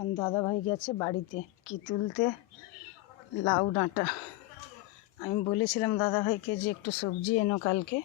এখন দাদাভাই গেছে বাড়িতে কি তুলতে, লাউ ডাঁটা। আমি বলেছিলাম দাদাভাইকে যে একটু সবজি এনো, কালকে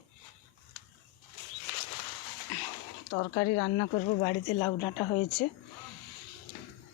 তরকারি রান্না করব। বাড়িতে লাউ ডাঁটা হয়েছে।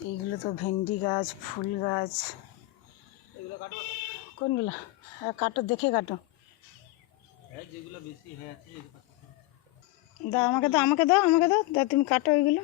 এইগুলো তো ভেন্ডি গাছ, ফুল গাছ। কোনগুলো? হ্যাঁ কাটো, দেখে কাটো। দাও আমাকে দাও, আমাকে দাও, আমাকে দাও, দাও তুমি কাটো ওইগুলো।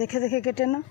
দেখে দেখে কেটে নাও।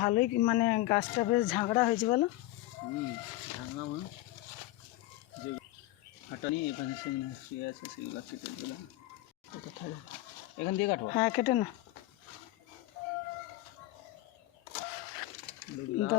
ভালোই মানে গাছটা বেশ ঝাঁকড়া হয়েছে বলো। এখান দিয়ে কাটবো। হ্যাঁ কেটে না।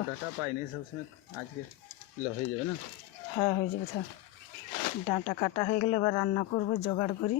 ডাটা পাইনি সবসময়, আজকে হয়ে যাবে না? হ্যাঁ হয়ে যাবে। ডাঁটা কাটা হয়ে গেলে এবার রান্না করবো, জোগাড় করি।